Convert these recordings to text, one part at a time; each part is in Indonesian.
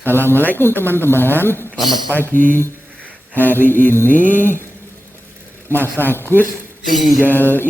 Assalamualaikum teman-teman, selamat pagi. Hari ini Mas Agus tinggal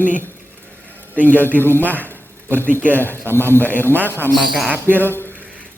di rumah bertiga sama Mbak Irma sama Kak Abil,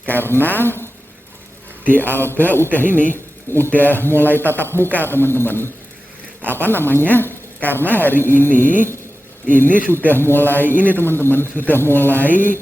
karena di Alba udah mulai tatap muka teman-teman. Karena hari ini sudah mulai teman-teman, sudah mulai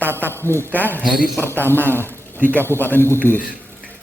tatap muka hari pertama di Kabupaten Kudus.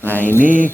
Nah, ini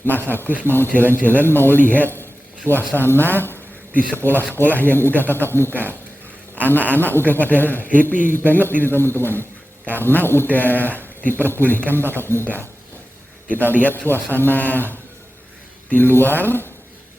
Mas Agus mau jalan-jalan, mau lihat suasana di sekolah-sekolah yang udah tatap muka. Anak-anak udah pada happy banget ini teman-teman, karena udah diperbolehkan tatap muka. Kita lihat suasana di luar,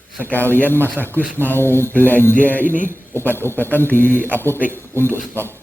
sekalian Mas Agus mau belanja obat-obatan di apotek untuk stok.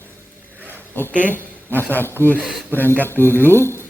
Oke, Mas Agus berangkat dulu.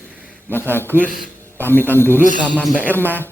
Mas Agus pamitan dulu sama Mbak Irma.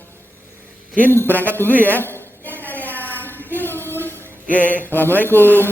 Jin, berangkat dulu ya. Ya sayang. Yus. Oke, assalamualaikum.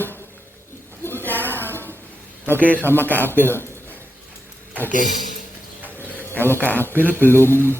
Udah. Oke, sama Kak Abil. Oke. Kalau Kak Abil belum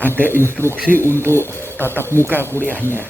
ada instruksi untuk tatap muka kuliahnya.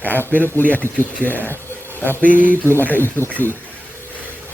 Kak Abil kuliah di Jogja, tapi belum ada instruksi.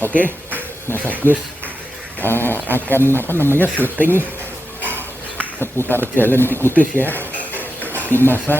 Oke, Mas Agus akan syuting seputar jalan di Kudus ya, di masa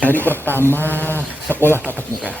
hari pertama sekolah tatap muka.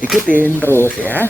Ikutin terus ya.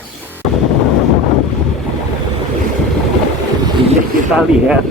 Ini kita lihat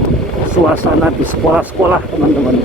suasana di sekolah-sekolah teman-teman.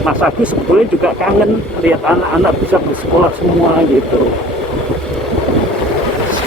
Mas Agus sebetulnya juga kangen lihat anak-anak bisa bersekolah semua gitu,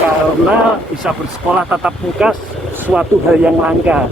karena bisa bersekolah tatap muka suatu hal yang langka.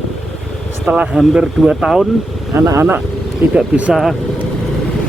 Setelah hampir 2 tahun anak-anak tidak bisa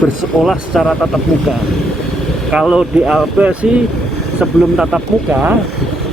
bersekolah secara tatap muka. Kalau di Alba sih sebelum tatap muka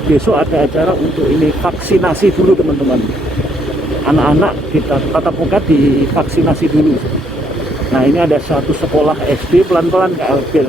besok ada acara untuk vaksinasi dulu teman-teman. Anak-anak kita tatap muka divaksinasi dulu. Nah, ini ada satu sekolah SD pelan-pelan ke Albil.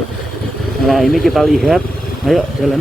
Nah, ini kita lihat, ayo jalan.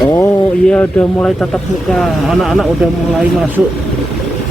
Oh iya, udah mulai tatap muka, anak-anak udah mulai masuk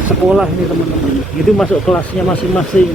sekolah nih teman-teman. Itu masuk kelasnya masing-masing.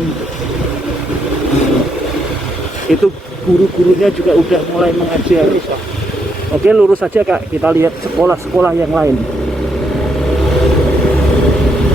Itu guru-gurunya juga udah mulai mengajar. Oke, lurus aja Kak, kita lihat sekolah-sekolah yang lain.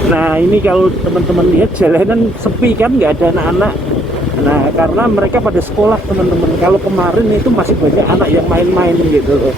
Nah, ini kalau teman-teman lihat jalanan sepi kan, nggak ada anak-anak. Nah, karena mereka pada sekolah teman-teman. Kalau kemarin itu masih banyak anak yang main-main gitu loh.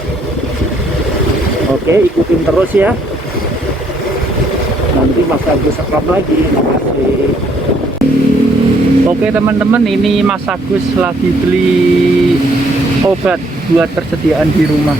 Oke, ikutin terus ya. Nanti Mas Agus rekam lagi. Makasih. Oke teman-teman, ini Mas Agus lagi beli obat buat persediaan di rumah.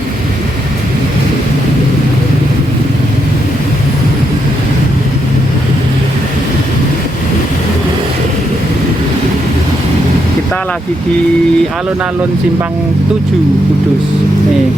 Kita lagi di alun-alun Simpang 7 Kudus nih.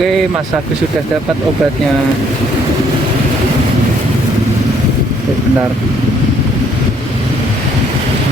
Oke, Mas Agus sudah dapat obatnya. Oke, bentar.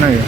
Mana ya?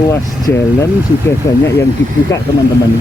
ruas jalan sudah banyak yang dibuka teman-teman.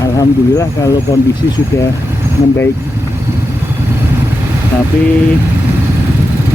Alhamdulillah kalau kondisi sudah membaik, tapi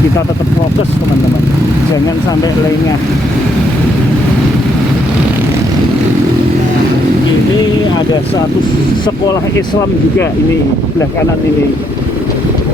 kita tetap fokus teman-teman, jangan sampai lengah. Ini ada satu sekolah Islam juga, ini sebelah kanan ini.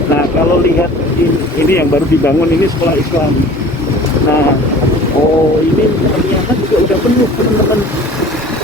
Nah kalau lihat ini yang baru dibangun, ini sekolah Islam. Nah, oh ini ternyata juga udah penuh teman-teman.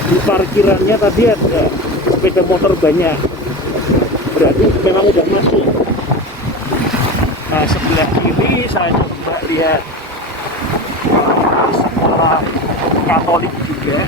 Di parkirannya tadi ada sepeda motor banyak, berarti memang udah masuk. Nah sebelah ini saya coba lihat sekolah Katolik juga.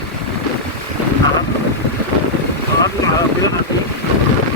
Alhamdulillah nanti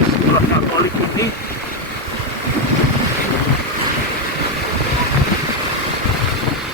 sekolah Katolik ini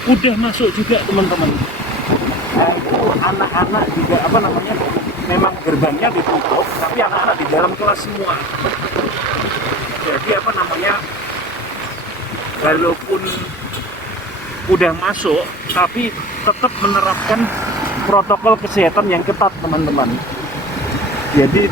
udah masuk juga teman-teman. Nah itu anak-anak juga memang gerbangnya ditutup, tapi anak-anak di dalam kelas semua. Jadi walaupun udah masuk, tapi tetap menerapkan protokol kesehatan yang ketat teman-teman. Jadi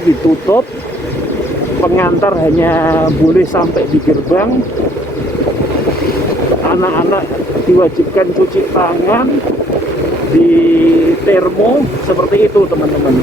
ditutup, pengantar hanya boleh sampai di gerbang, anak-anak diwajibkan cuci tangan di termo seperti itu teman-teman.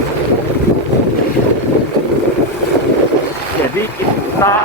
Jadi kita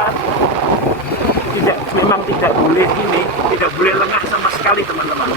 tidak boleh lengah sama sekali teman-teman.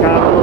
Kalau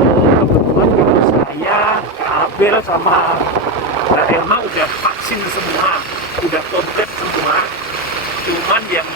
kebetulan saya, Abel sama Mbak Elma udah vaksin semua, udah komplit semua. Cuman yang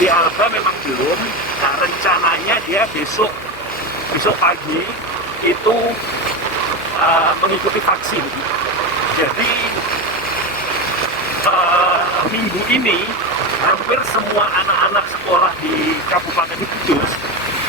di Alba memang belum. Nah rencananya dia besok pagi itu mengikuti vaksin. Jadi minggu ini hampir semua anak-anak sekolah di Kabupaten Kudus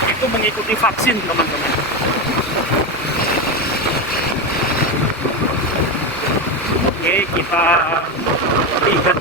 itu mengikuti vaksin teman-teman. Oke, kita lihat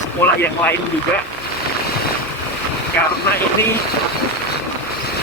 sekolah yang lain juga, karena ini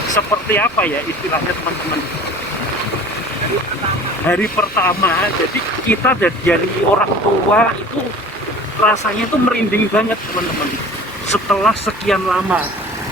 seperti apa ya istilahnya teman-teman, hari pertama. Jadi kita dari orang tua itu rasanya itu merinding banget teman-teman. Setelah sekian lama,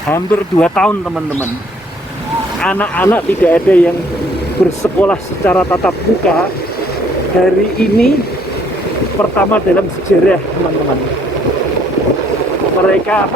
hampir 2 tahun teman-teman, anak-anak tidak ada yang bersekolah secara tatap muka. Hari ini pertama dalam sejarah teman-teman, mereka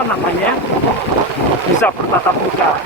bisa bertatap muka.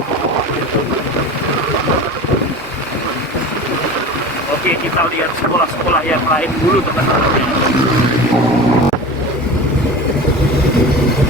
Oke, kita lihat sekolah-sekolah yang lain dulu teman-teman.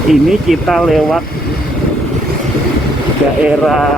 Ini kita lewat daerah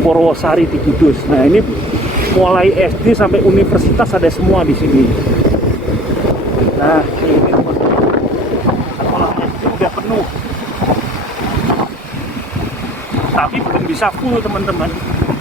Purwosari di Kudus. Nah ini mulai SD sampai universitas ada semua di sini. Nah ini sekolahnya sudah penuh, tapi belum bisa full teman-teman.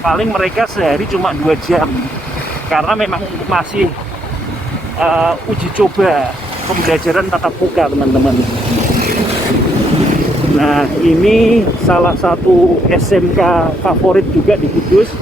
Paling mereka sehari cuma 2 jam, karena memang masih uji coba pembelajaran tatap muka teman-teman. Nah ini salah satu SMK favorit juga di Kudus.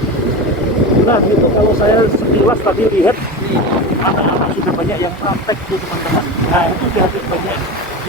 Nah itu kalau saya sekilas tadi lihat, anak-anak sudah banyak yang praktek tuh teman-teman. Nah itu sudah banyak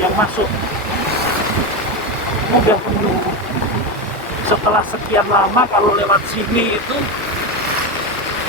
yang masuk, udah penuh. Setelah sekian lama kalau lewat sini itu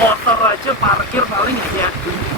motor aja parkir paling hanya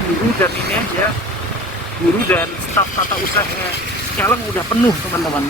guru dan ini aja, guru dan staf tata usaha. Sekarang udah penuh teman-teman.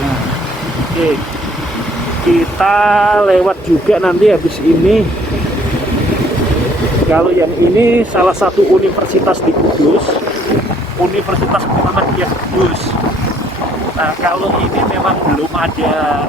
Nah, oke. Kita lewat juga nanti habis ini. Kalau yang ini salah satu universitas di Kudus, Universitas Muhammadiyah Kudus. Nah kalau ini memang belum ada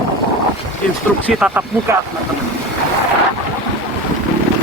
instruksi tatap muka teman-teman.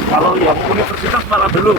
Kalau yang universitas malah belum.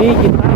Ini kita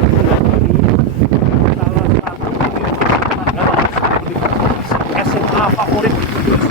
SMA favorit di Kudus.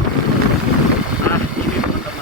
Nah ini teman-teman,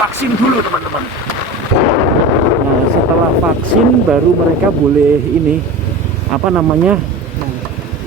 vaksin dulu teman-teman. Nah, setelah vaksin baru mereka boleh ini apa namanya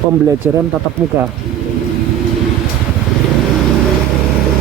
pembelajaran tatap muka.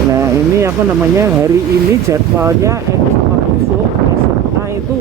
Nah ini apa namanya hari ini jadwalnya sama besok SMA itu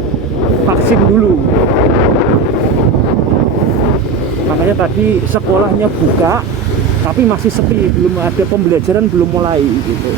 vaksin dulu. Makanya tadi sekolahnya buka tapi masih sepi, belum ada pembelajaran, belum mulai gitu.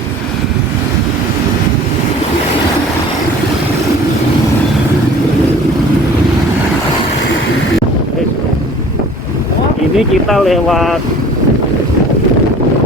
Ini kita lewat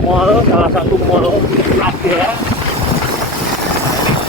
mall, salah satu mall ada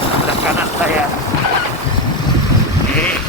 sebelah kanan saya.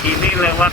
Ini lewat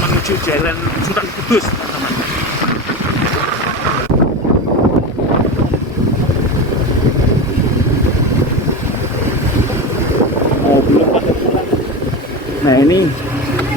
menuju jalan Sunan Kudus, teman-teman. Oh, belum ada pulang. Nah ini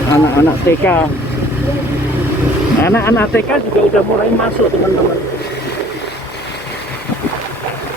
anak-anak TK. Anak-anak TK juga udah mulai masuk teman-teman.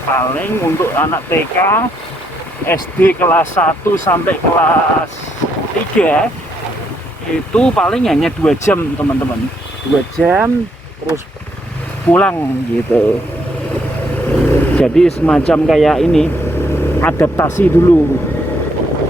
Paling untuk anak TK SD kelas 1 sampai kelas 3 itu paling hanya 2 jam teman-teman. 2 jam terus pulang gitu. Jadi semacam kayak ini adaptasi dulu.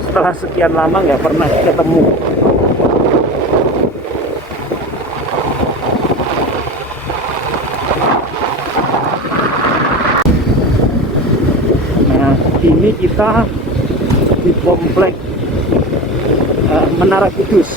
Setelah sekian lama nggak pernah ketemu. Ini kita di komplek Menara Kudus.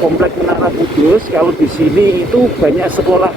Komplek Menara Kudus, kalau di sini itu banyak sekolah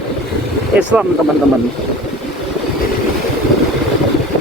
Islam teman-teman.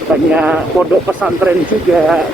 Banyak pondok pesantren juga.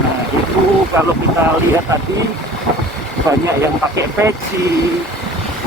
Nah itu kalau kita lihat tadi banyak yang pakai peci,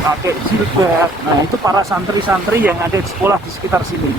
pakai jilbab. Nah itu para santri-santri yang ada di sekolah di sekitar sini.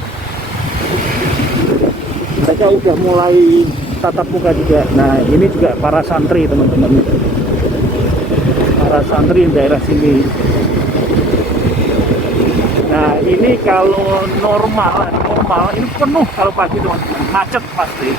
Mereka udah mulai tatap muka juga. Nah ini juga para santri teman-teman. Para santri di daerah sini. Nah ini kalau normal ini penuh kalau pagi teman-teman. Macet pasti.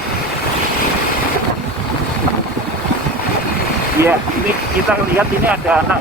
Ya ini kita lihat ini ada anak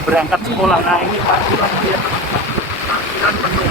berangkat sekolah. Nah ini parkiran dia, parkiran penuh.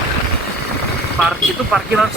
Itu parkiran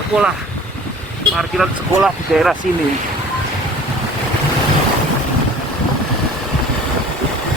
sekolah di daerah sini.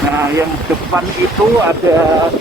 Nah yang depan itu ada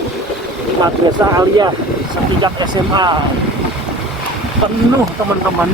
Madrasah Aliyah setingkat SMA, penuh teman-teman.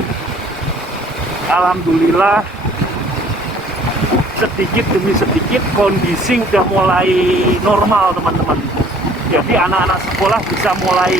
Alhamdulillah sedikit demi sedikit kondisi udah mulai normal teman-teman. Jadi anak-anak sekolah bisa mulai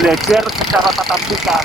belajar secara tatap muka.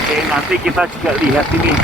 Oke, nanti kita juga lihat ini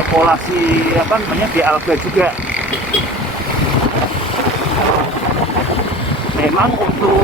sekolah di Alga juga. Memang untuk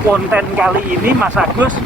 konten kali ini Mas Agus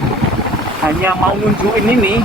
hanya mau nunjukin ini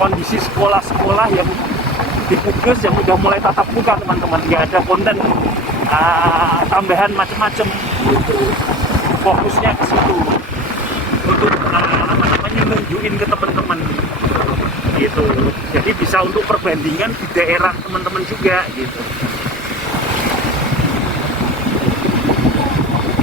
kondisi sekolah-sekolah yang di Kudus yang udah mulai tatap muka teman-teman. Nggak ada konten tambahan macam-macam gitu. Fokusnya ke situ untuk nunjukin ke teman-teman gitu. Jadi bisa untuk perbandingan di daerah teman-teman juga gitu.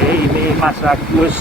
Ini Mas Agus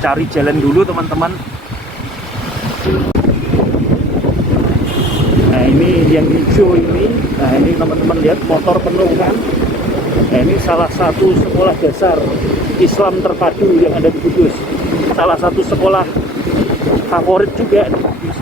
cari jalan dulu teman-teman. Nah ini yang hijau ini. Nah ini teman-teman lihat motor penuh kan. Nah ini salah satu sekolah dasar Islam terpadu yang ada di Kudus. Salah satu sekolah favorit juga di Kudus.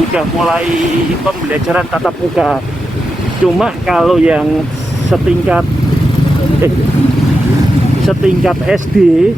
Sudah mulai pembelajaran tatap muka. Cuma kalau yang setingkat SD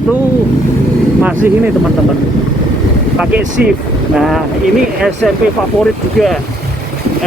itu masih ini teman-teman, pakai shift. Nah ini SMP favorit juga,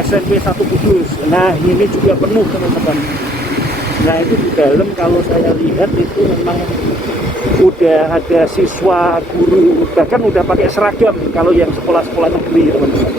SMP 1 Kudus. Nah ini juga penuh teman-teman. Nah itu di dalam kalau saya lihat itu memang udah ada siswa, guru, bahkan udah pakai seragam. Kalau yang sekolah-sekolah negeri teman-teman,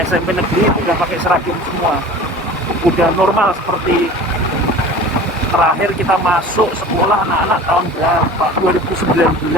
SMP negeri udah pakai seragam semua, udah normal seperti terakhir kita masuk sekolah anak-anak tahun berapa? 2019.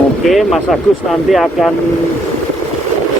Oke, Mas Agus nanti akan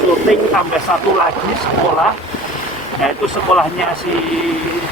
syuting tambah satu lagi sekolah, yaitu sekolahnya si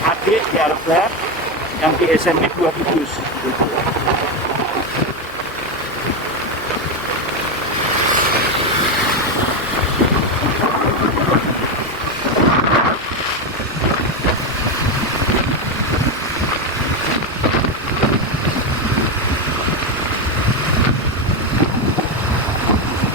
adik di Arba yang di SMP 2 Kudus.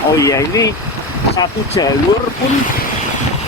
Oh iya, ini satu jalur pun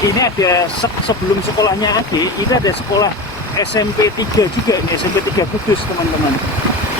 ini ada sebelum sekolahnya Ade, ini ada sekolah SMP 3 juga, ini SMP 3 Kudus teman-teman.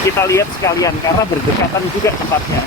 Kita lihat sekalian karena berdekatan juga tempatnya.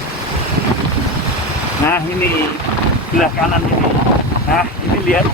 Nah ini belah kanan ini. Nah ini lihat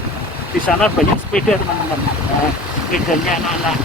di sana banyak sepeda teman-teman. Nah, sepedanya anak-anak.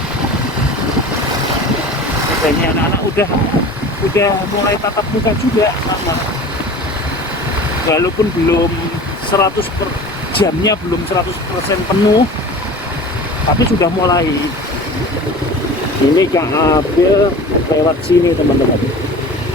Sepedanya anak-anak udah mulai tatap muka juga sama. Walaupun belum jamnya belum 100% penuh, tapi sudah mulai. Ini Kak Abel lewat sini teman-teman.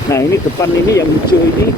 Nah ini depan ini yang hijau ini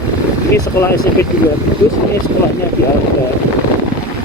sekolah SMP 2 Kudus, ini sekolahnya di Arba.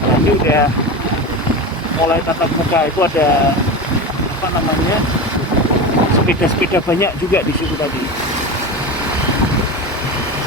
Nah ini udah mulai tatap muka, itu ada apa namanya, sepeda-sepeda banyak juga di situ tadi.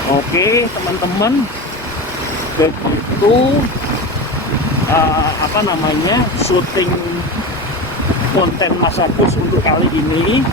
Oke teman-teman, begitu apa namanya, syuting konten Mas Agus untuk kali ini.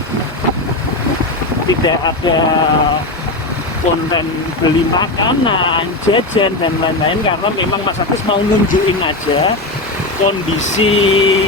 Tidak ada konten beli makanan, jajan dan lain-lain, karena memang Mas Agus mau nunjukin aja kondisi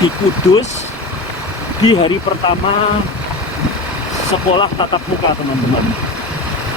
di Kudus di hari pertama sekolah tatap muka teman-teman.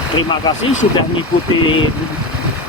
Terima kasih sudah ngikutin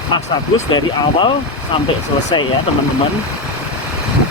Mas Agus dari awal sampai selesai ya teman-teman.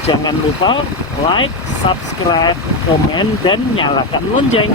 Jangan lupa like, subscribe, komen, dan nyalakan lonceng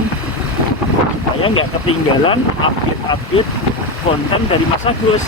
supaya nggak ketinggalan update-update konten dari Mas Agus.